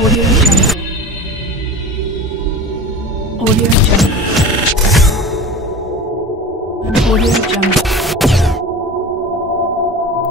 Audio Jungle. Audio Jungle. Audio Jungle.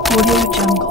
Audio Jungle.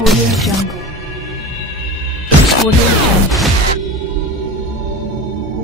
Audio Jungle. Audio Jungle.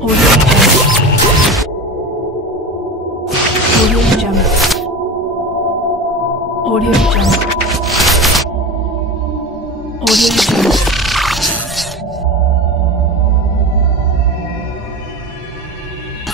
Audio Jungle. Audio Jungle. Audio Jungle.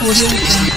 Audio Jungle.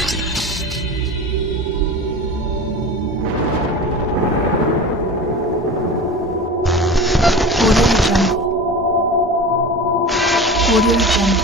Audio Jungle. Audio Jungle.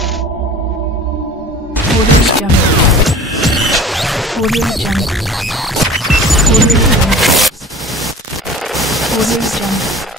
Audio Jungle. Audio Jungle. Audio Jungle.